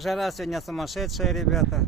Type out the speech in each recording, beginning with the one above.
Жара сегодня сумасшедшая, ребята.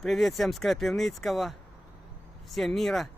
Привет всем с Крапивницкого. Всем мира.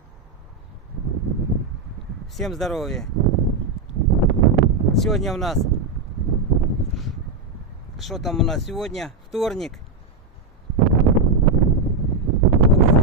Всем здоровья. Сегодня у нас... Что там у нас сегодня? Вторник.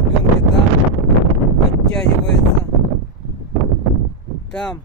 Ребенки там подтягиваются. Там.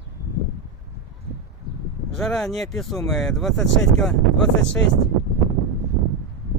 Жара неописуемая. 26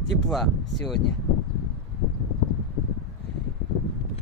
тепла сегодня.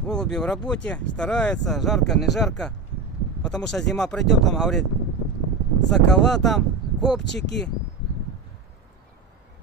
Голуби в работе, стараются, жарко, не жарко. Потому что зима придет, он говорит, сокола там, копчики.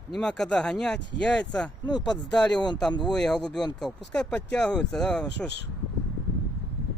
Нема когда гонять, яйца. Ну, подсдали вон там двое голубенков. Пускай подтягиваются, да, что ж.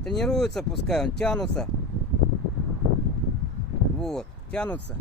Тренируются, пускай он тянутся. Вот, тянутся.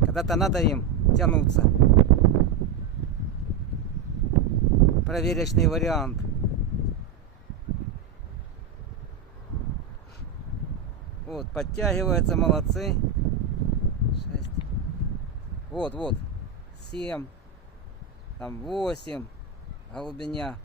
Когда-то надо им тянуться. Проверочный вариант. Вот, подтягиваются, молодцы. 6. Вот, 7. Там 8. Голубиня.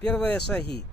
Первые шаги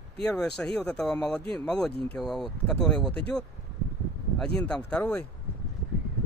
вот этого молоденького, вот, который вот идет. Один там, второй.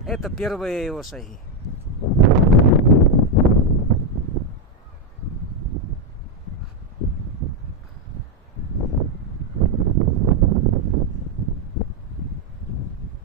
Это первые его шаги.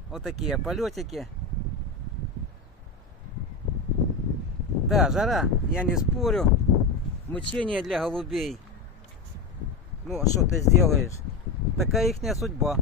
Вот такие полетики. Да, жара, я не спорю. Мучение для голубей. Ну, что ты сделаешь? Такая ихняя судьба.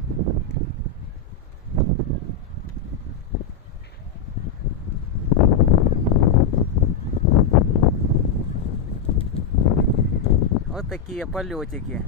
Вот такие полетики.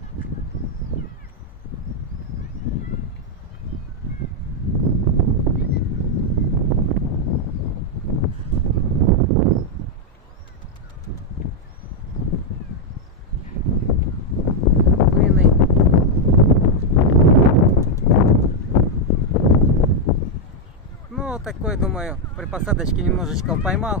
Такой, думаю, при посадочке немножечко поймал.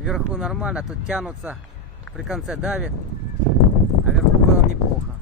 Вверху нормально, тут тянутся, при конце давит, а вверху было неплохо.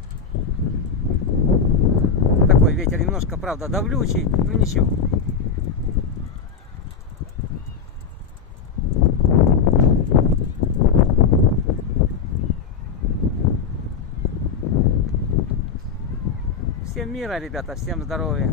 Такой ветер немножко, правда, давлючий, но ничего. Всем мира, ребята, всем здоровья.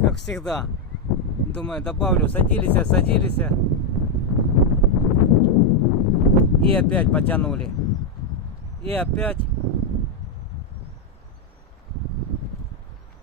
Как всегда, думаю, добавлю, садились. И опять потянули. И опять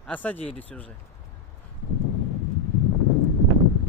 осадились уже.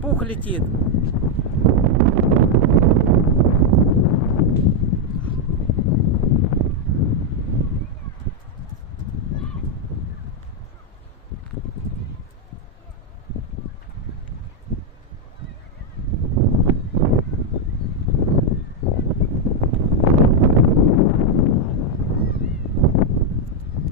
Пух летит.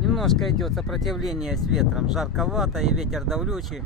Немножко идет сопротивление с ветром, жарковато и ветер давлючий.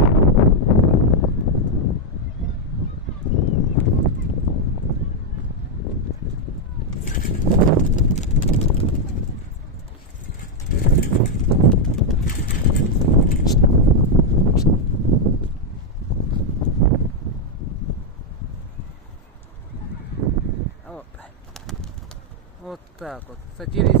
Вот так вот. Садились.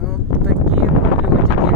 Вот такие полетики.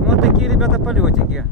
Вот такие, ребята, полетики.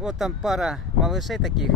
Вот там пара малышей таких,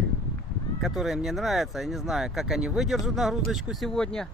которые мне нравятся. Я не знаю, как они выдержат нагрузочку сегодня.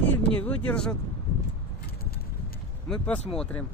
Или не выдержат. Мы посмотрим.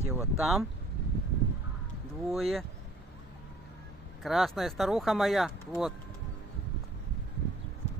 Те вот там двое. Красная старуха моя. Вот.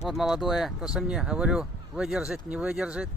Вот молодое. То, что мне говорю, выдержит, не выдержит.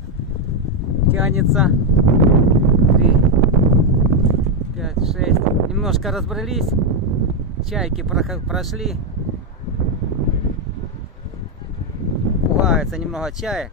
Тянется. 3, 5, 6. Немножко разбрались. Чайки прошли. Пугаются немного чаек.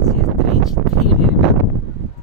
Здесь 3, 4, ребят.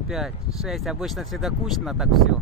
5, 6. Обычно всегда кучно так все.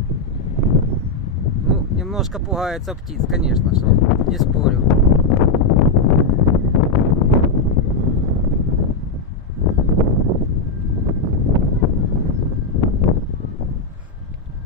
Ну, немножко пугаются птиц, конечно, что не спорю.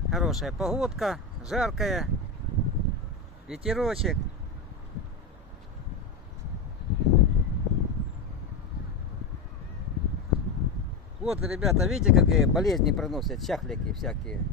Хорошая погодка, жаркая, ветерочек. Вот, ребята, видите, какие болезни приносят, чахлики всякие.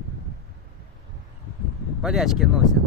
Болячки носят.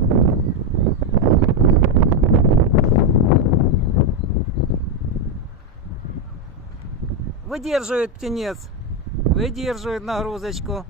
Выдерживает птенец, выдерживает нагрузочку.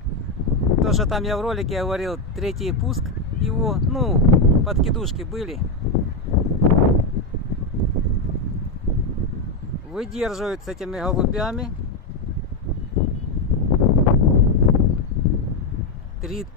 То, что там я в ролике говорил, третий пуск его, ну, подкидушки были. Выдерживает с этими голубями.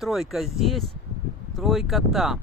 Тройка здесь, тройка там.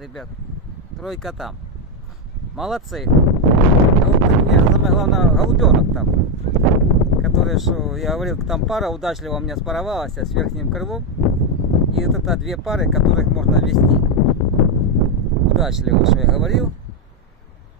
Ребят, тройка там. Молодцы. А вот мне самое главное голубенок там. Который, что я говорил, там пара удачливо у меня спаровалась с верхним крылом. И вот это две пары, которых можно вести. Удачливо, что я говорил.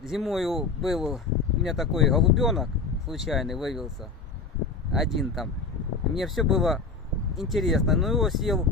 Зимою был у меня такой голубенок, случайный вывелся. Один там. Мне все было интересно. Но его съел,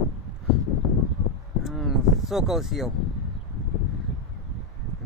сокол съел.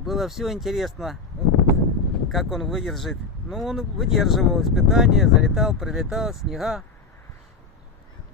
Было все интересно, вот, как он выдержит. Ну, он выдерживал испытания, залетал, прилетал, снега.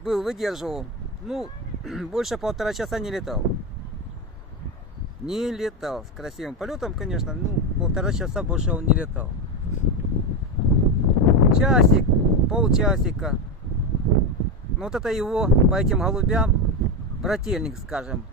Выдерживал. Ну, больше 1,5 часа не летал. Не летал. С красивым полетом, конечно, ну, 1,5 часа больше он не летал. Часик, полчасика. Ну, вот это его, по этим голубям, брательник, скажем.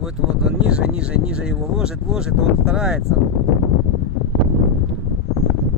Вот он ниже его ложит, он старается.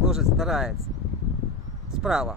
Ложит, старается. Справа.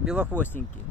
Белохвостенький.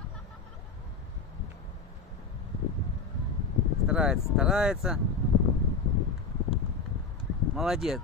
Старается. Молодец.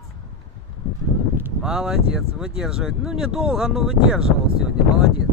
Выдерживает. Ну, недолго, но выдерживал сегодня. Молодец.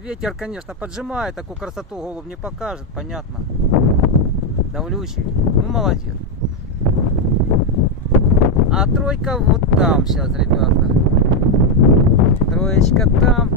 Ветер, конечно, поджимает, такую красоту голубь не покажет, понятно. Давлющий. Ну, молодец. А тройка вот там сейчас, ребята. Троечка там.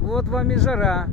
Вот вам и жара.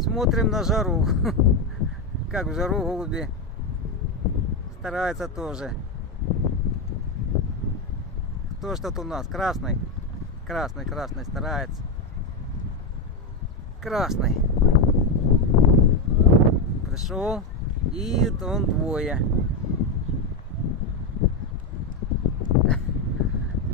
Смотрим на жару. Как в жару голуби стараются тоже. Кто ж тут у нас? Красный старается. Красный. Пришел. И он двое.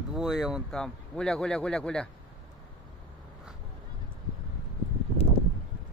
Двое он там. Гуля.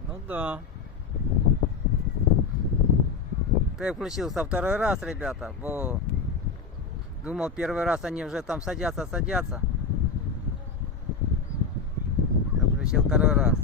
Ну да. То я включился второй раз, ребята, бо думал, первый раз они уже там садятся. Включил второй раз.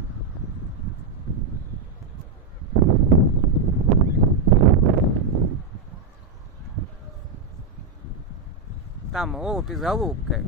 Там голубь с голубкой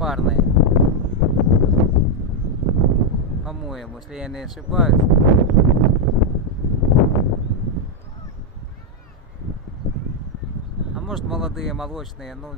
парные. По-моему, если я не ошибаюсь. А может, молодые, молочные, ну...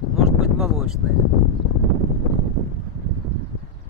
Может быть, молочные.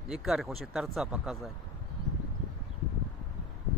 Дикарь хочет торца показать.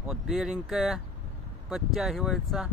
Вот беленькая подтягивается.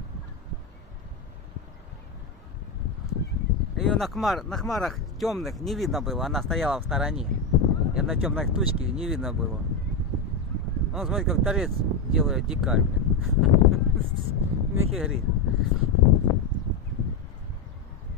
Ее на хмарах темных не видно было. Она стояла в стороне. И на темной тучке не видно было. Ну, смотри, как торец делает дикарь. Мехегри.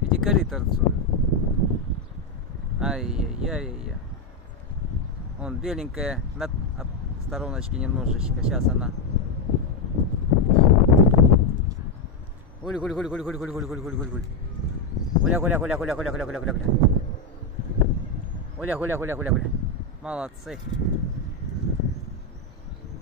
И дикари торцуют. Ай-яй-яй-яй. Вон беленькая от стороночки немножечко. Сейчас она. Гуль-гуль-гуль-гуль-гуль-гуль-гуль-гуль-гуль-гуль-гуль. Гуля-гуля-гуля-гуля-гуля-гуля-гуля-гуля. Гуля-гуля-гуля-гуля-гуля. Молодцы.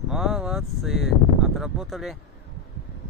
Молодцы. Отработали.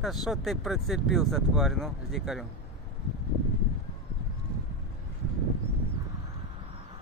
Да что ты прицепился, тварь, ну, с дикарем.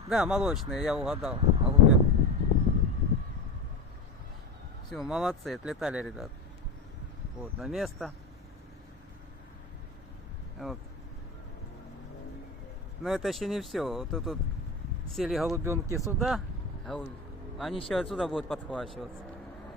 Да, молочные, я угадал. Голубят. Все, молодцы, отлетали, ребят. Вот, на место. Вот. Но это еще не все. Вот тут сели голубенки сюда, они еще отсюда будут подхвачиваться.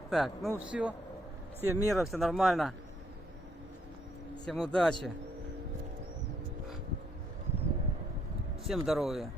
Так, ну все. Всем мира, все нормально. Всем удачи. Всем здоровья.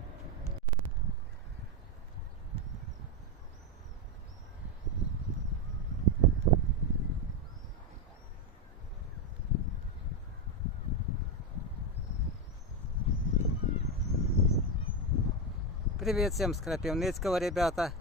Привет всем с Крапивницкого, ребята.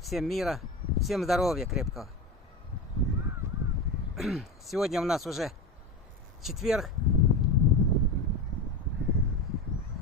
Всем мира, всем здоровья крепкого. Сегодня у нас уже четверг.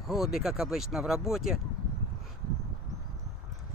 Голуби, как обычно, в работе.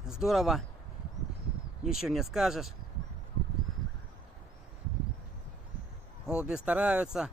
Здорово. Ничего не скажешь. Голуби стараются.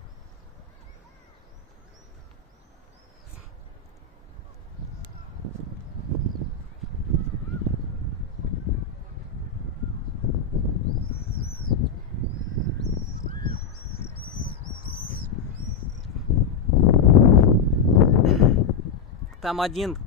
Там один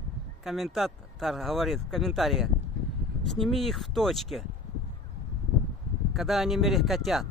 комментатор говорит в комментариях: сними их в точке, когда они мерехкотят.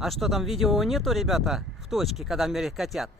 А что там, видео нету, ребята, в точке, когда мерехкотят?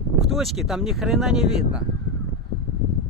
В точке там ни хрена не видно.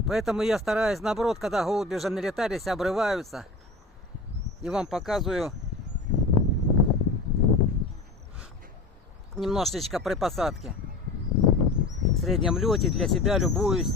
Поэтому я стараюсь, наоборот, когда голуби уже налетались, обрываются, и вам показываю немножечко при посадке. В среднем лете для себя любуюсь.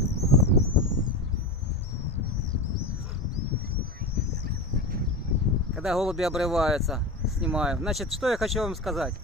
Когда голуби обрываются, снимаю. Значит, что я хочу вам сказать.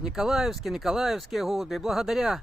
Николаевские голуби, благодаря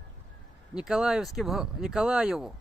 Николаеву,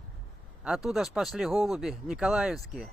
оттуда ж пошли голуби николаевские.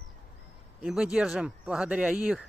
И мы держим, благодаря их,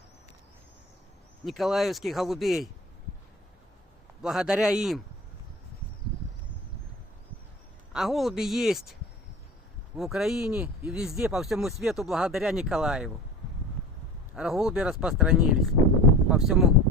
николаевских голубей. Благодаря им. А голуби есть в Украине и везде, по всему свету, благодаря Николаеву. А голуби распространились по всему,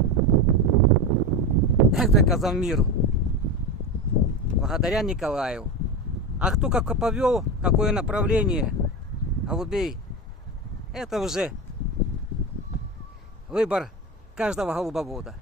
как сказал, миру. Благодаря Николаеву. А кто как повел, какое направление голубей, это уже выбор каждого голубовода.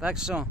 Так что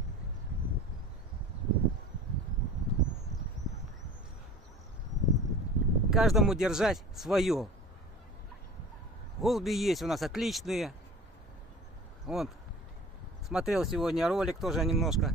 каждому держать свое. Голуби есть у нас отличные. Вот Смотрел сегодня ролик тоже немножко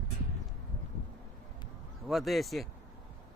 в Одессе.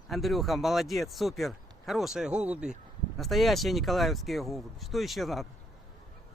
Андрюха, молодец, супер. Хорошие голуби. Настоящие николаевские голуби. Что еще надо?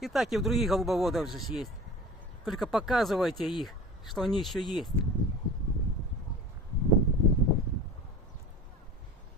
И так и в других голубоводах же есть. Только показывайте их, что они еще есть.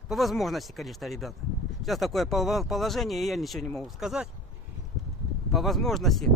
По возможности, конечно, ребята. Сейчас такое положение, и я ничего не могу сказать. По возможности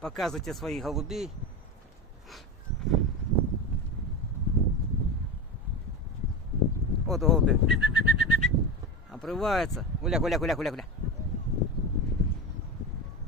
показывайте своих голубей. Вот голуби. Обрывается. Гуля, гуля, гуля, гуля, гуля.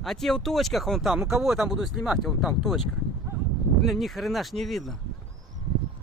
А те в точках, он там, ну кого я там буду снимать, он там в точках. Блин, ни хрена ж не видно.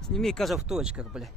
Сними, кажется, в точках, блядь.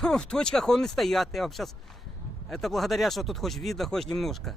Там в точках он и стоят. Я вам сейчас... Это благодаря, что тут хоть видно, хоть немножко.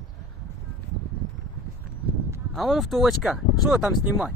А он в точках. Что там снимать?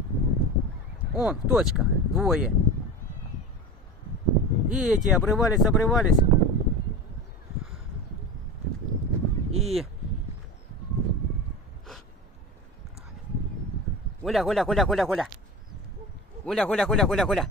Он в точках. Двое. И эти обрывались. И... Гуля, гуля, гуля, гуля, гуля. Гуля, гуля, гуля, гуля, гуля.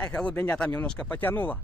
Эх, голубиня там немножко потянула.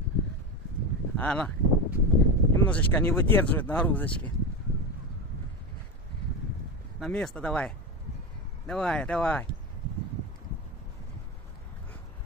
Она немножечко не выдерживает нагрузочки. На место давай. Давай, давай.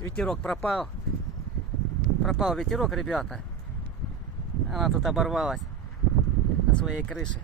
Ветерок пропал. Пропал ветерок, ребята. Она тут оборвалась на своей крыше.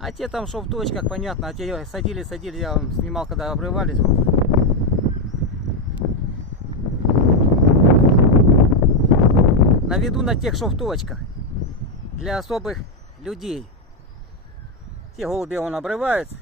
А те там, что в точках, понятно. А те садились, я вам снимал, когда обрывались. Наведу на тех, что в точках. Для особых людей. Те голуби он обрывается.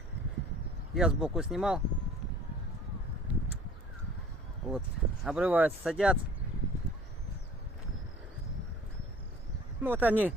Я сбоку снимал. Вот. Обрываются, садятся. Ну вот они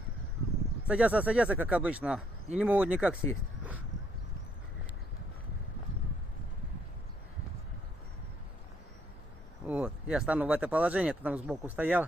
садятся, как обычно. И не могут никак сесть. Вот. Я стану в это положение. Ты там сбоку стоял.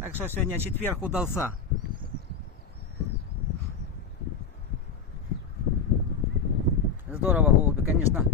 Так что сегодня четверг удался. Здорово голуби, конечно,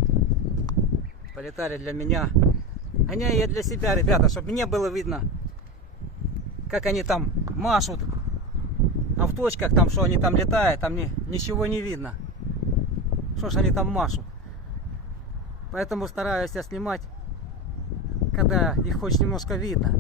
полетали для меня. Они и для себя, ребята, чтобы мне было видно, как они там машут. А в точках там, что они там летают, там ничего не видно. Что ж они там машут. Поэтому стараюсь я снимать, когда их хоть немножко видно.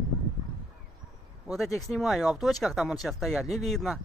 Вот этих снимаю, а в точках там он сейчас стоят, не видно.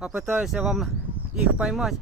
Попытаюсь я вам их поймать.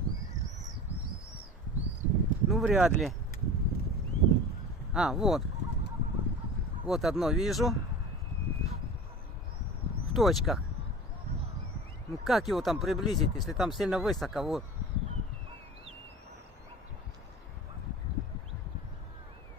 Ну, вряд ли. А, вот. Вот одно вижу. В точках. Ну, как его там приблизить, если там сильно высоко? Вот.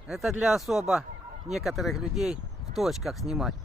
Это для особо некоторых людей в точках снимать.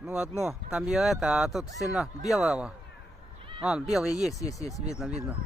Ну одно, там я это, а тут сильно белого. А, белый есть, видно.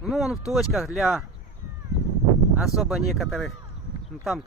Ну он в точках для особо некоторых. Ну там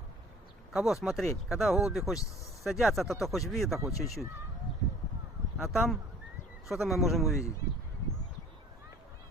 кого смотреть. Когда голуби хоть садятся, то хоть видно хоть чуть-чуть. А там что-то мы можем увидеть.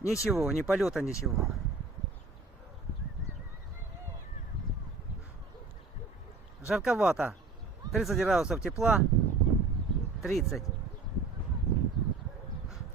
Ничего, ни полета, ничего. Жарковато. 30 градусов тепла. 30.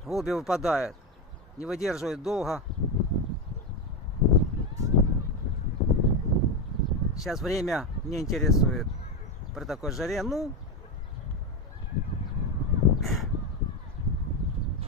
Голуби выпадают. Не выдерживают долго. Сейчас время не интересует при такой жаре. Ну,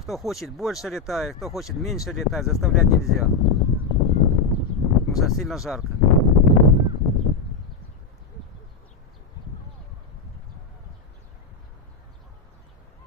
кто хочет больше летает, кто хочет меньше летать, заставлять нельзя. Потому что сильно жарко.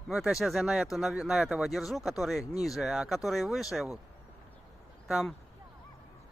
Ну это сейчас я на этого держу, который ниже, а который выше, вот, там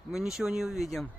мы ничего не увидим.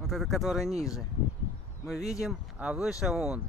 Вот это который ниже мы видим, а выше он.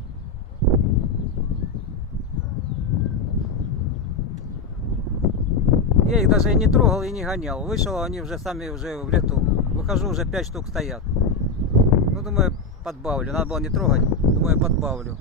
Я их даже и не трогал и не гонял. Вышел, они уже сами уже в лету. Выхожу, уже 5 штук стоят. Ну, думаю, подбавлю. Надо было не трогать. Думаю, подбавлю.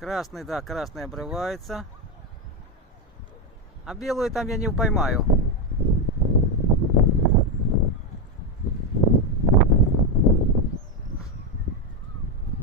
Красный, да, красный обрывается. А белую там я не поймаю.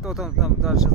Тот он там дальше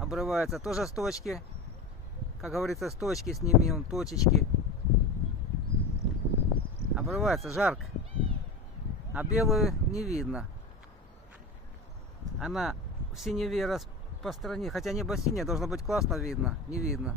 обрывается. Тоже с точки. Как говорится, с точки сними, он точечки. Обрывается, жарко. А белую не видно. Она в синеве по стране, хотя небо синее, должно быть классно видно. Не видно.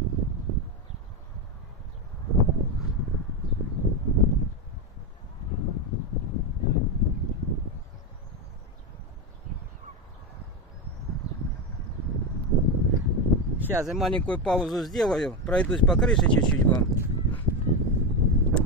Сейчас я маленькую паузу сделаю, пройдусь по крыше чуть-чуть вам.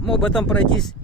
Мог бы там пройтись,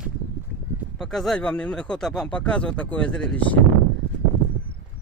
показать вам, неохота вам показывать такое зрелище.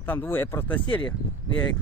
Там двое просто сели, я их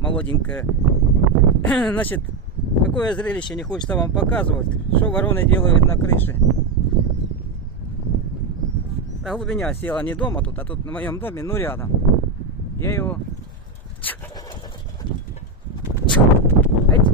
молоденькая. Значит, такое зрелище не хочется вам показывать, что вороны делают на крыше. А глубиня села не дома тут, а тут на моем доме, ну рядом. Я его...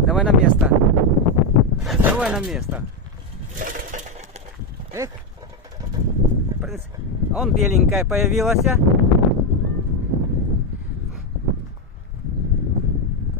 Давай на место. Давай на место. Эх. Он беленькая появилась.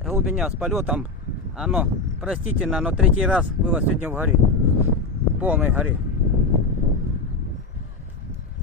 Глубиня с полетом. Оно, простительно, оно 3-й раз было сегодня в горе. В полной горе.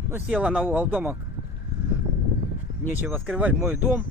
Ну, села на угол дома. Нечего скрывать. Мой дом.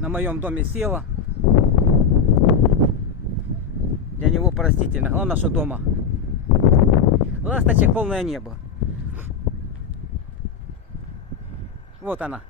На моем доме села. Для него простительно. Главное, что дома. Ласточек полное небо. Вот она.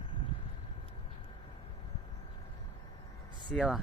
Села.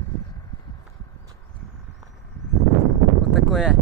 Вот такое.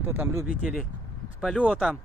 Кто там любители с полетом.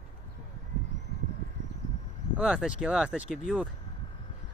Ласточки, ласточки бьют.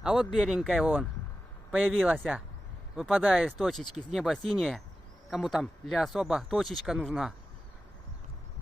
А вот беленькая вон появилась. Выпадает из точечки, с неба синее. Кому там для особо точечка нужна.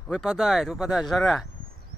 Выпадает, жара.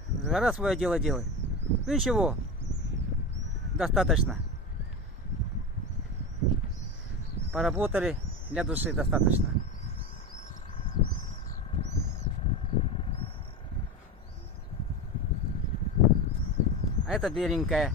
Жара свое дело делает. Ну ничего. Достаточно. Поработали, для души достаточно. А это беленькая,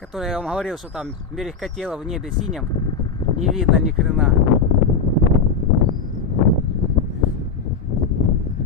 которая я вам говорил, что там мерехкотела в небе синем. Не видно ни хрена.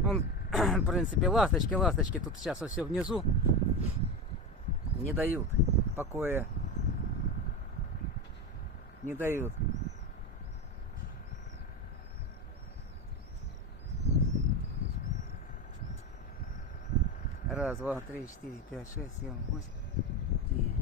Он, в принципе, ласточки тут сейчас все внизу не дают покоя. Не дают. Раз, два, три, 4, 5, 6, 7, 8, 9.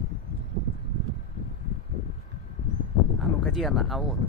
А ну-ка, где она? А вот. 2,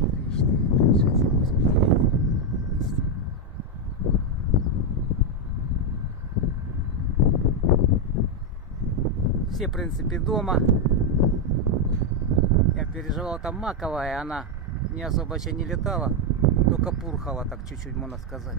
3, 4, 5, 6, 7, 8, 9, 10. Все, в принципе, дома. Я переживал, там маковая, она не особо еще не летала, только пурхала так чуть-чуть, можно сказать.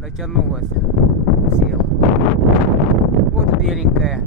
Дотянулась, села. Вот беленькая.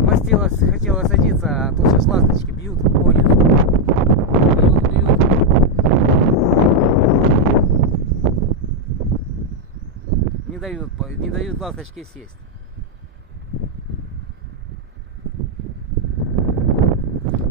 Мастилась, хотела садиться, а тут сейчас ласточки бьют по лесу. Бьют. Не дают ласточке сесть.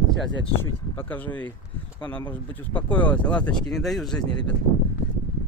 Сейчас я чуть-чуть покажу ей, чтобы она, может быть, успокоилась. Ласточки не дают жизни, ребят.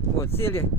Вот, сели.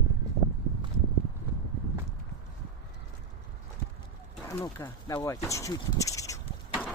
Ну-ка, давайте чуть-чуть.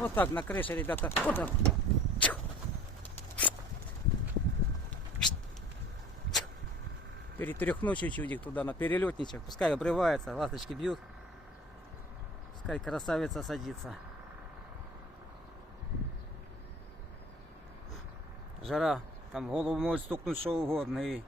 Вот так на крыше, ребята. Вот так. Перетряхну чуть-чуть их туда на перелетничек. Пускай обрывается, ласточки бьют. Пускай красавица садится. Жара. Там в голову может стукнуть что угодно. И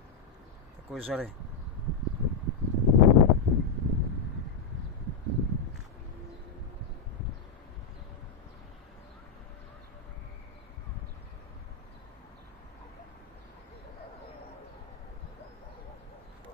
такой жары.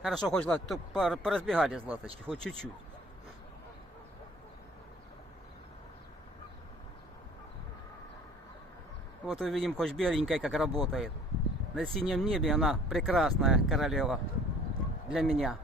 Хорошо, хоть поразбегались ласточки, хоть чуть-чуть. Вот увидим, хоть беленькая как работает. На синем небе она прекрасная королева для меня.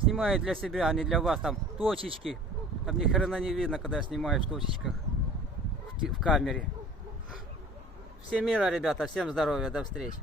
Снимаю для себя, а не для вас там точечки. Там ни хрена не видно, когда снимаю в точечках в камере. Всем мира, ребята, всем здоровья, до встречи.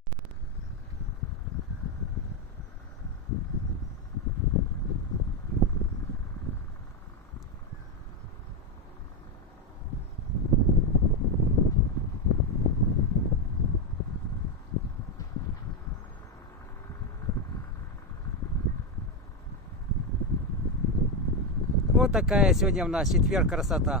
Вот такая сегодня у нас четверг красота.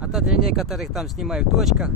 А то для некоторых там снимаю в точках.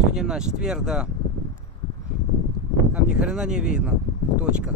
Сегодня у нас четверг, да. Там ни хрена не видно в точках.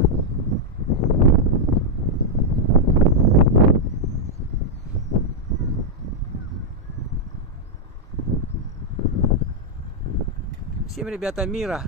Всем, ребята, мира,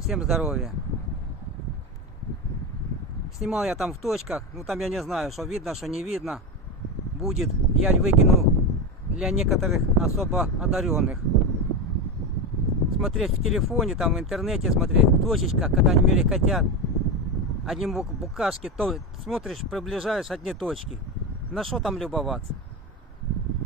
всем здоровья. Снимал я там в точках, ну там я не знаю, что видно, что не видно. Будет, я выкину для некоторых особо одаренных. Смотреть в телефоне, там в интернете, смотреть в точечках, когда они мелькотят. Одни букашки, то смотришь, приближаешь одни точки. На что там любоваться?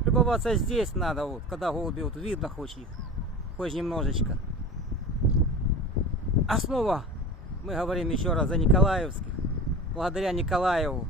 Любоваться здесь надо, вот, когда голуби, вот видно хоть их, хоть немножечко. Основа, мы говорим еще раз, за николаевских. Благодаря Николаеву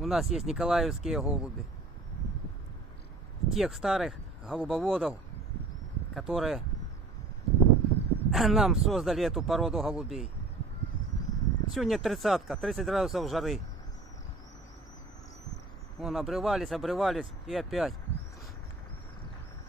у нас есть николаевские голуби. Тех старых голубоводов, которые нам создали эту породу голубей. Сегодня 30 градусов жары. Вон обрывались и опять.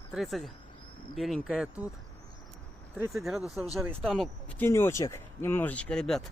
30 беленькая тут. 30 градусов жары. Стану в тенечек немножечко, ребят.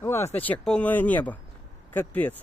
Ласточек, полное небо. Капец.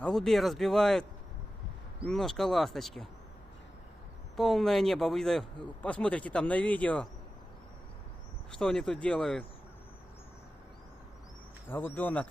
Голубей разбивают. Немножко ласточки. Полное небо. Вы посмотрите там на видео, что они тут делают. Голубенок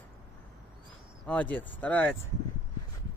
молодец, старается.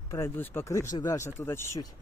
Пройдусь по крыше дальше, туда чуть-чуть.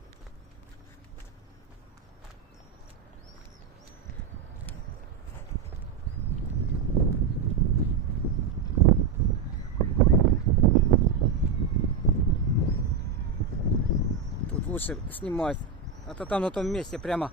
Лучше снимать, а то там на том месте прямо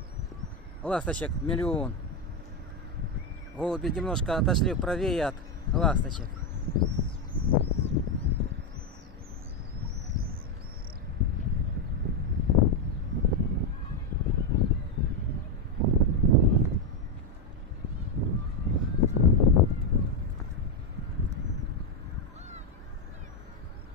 ласточек миллион. Голуби немножко отошли правее от ласточек.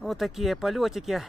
Вот такие полетики.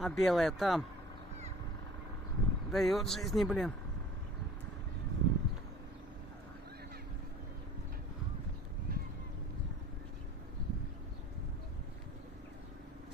А белая там дает жизни, блин.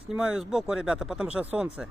Снимаю сбоку, ребята, потому что солнце.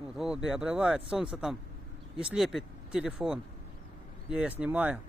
Вот голуби обрывает, солнце там и слепит телефон. где я снимаю.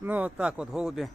Ну вот так вот голуби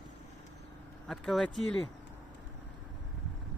отколотили.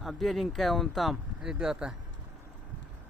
А беленькая вон там, ребята,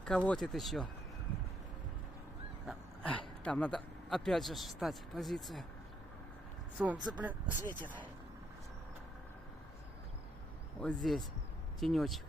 колотит еще. Там надо опять же встать в позицию. Солнце, блин, светит. Вот здесь тенечек.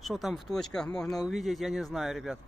Что там в точках можно увидеть, я не знаю, ребят.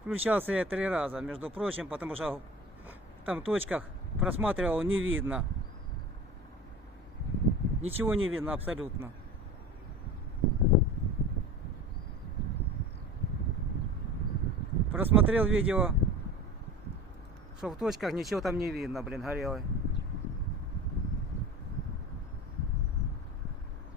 Включался я 3 раза, между прочим, потому что там в точках просматривал, не видно. Ничего не видно абсолютно. Просмотрел видео, что в точках ничего там не видно, блин, горелый.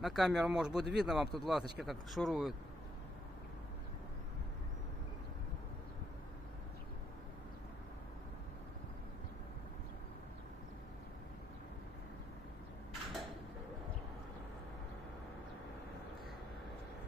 На камеру, может, будет видно вам тут ласточка как шурует.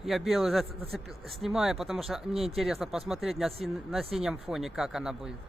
Я белый зацепил, снимаю, потому что мне интересно посмотреть на синем фоне, как она будет.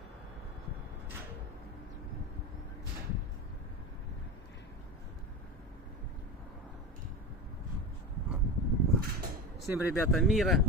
Всем, ребята, мира.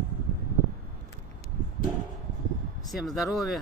Всем здоровья.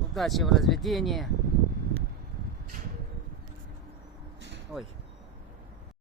Удачи в разведении.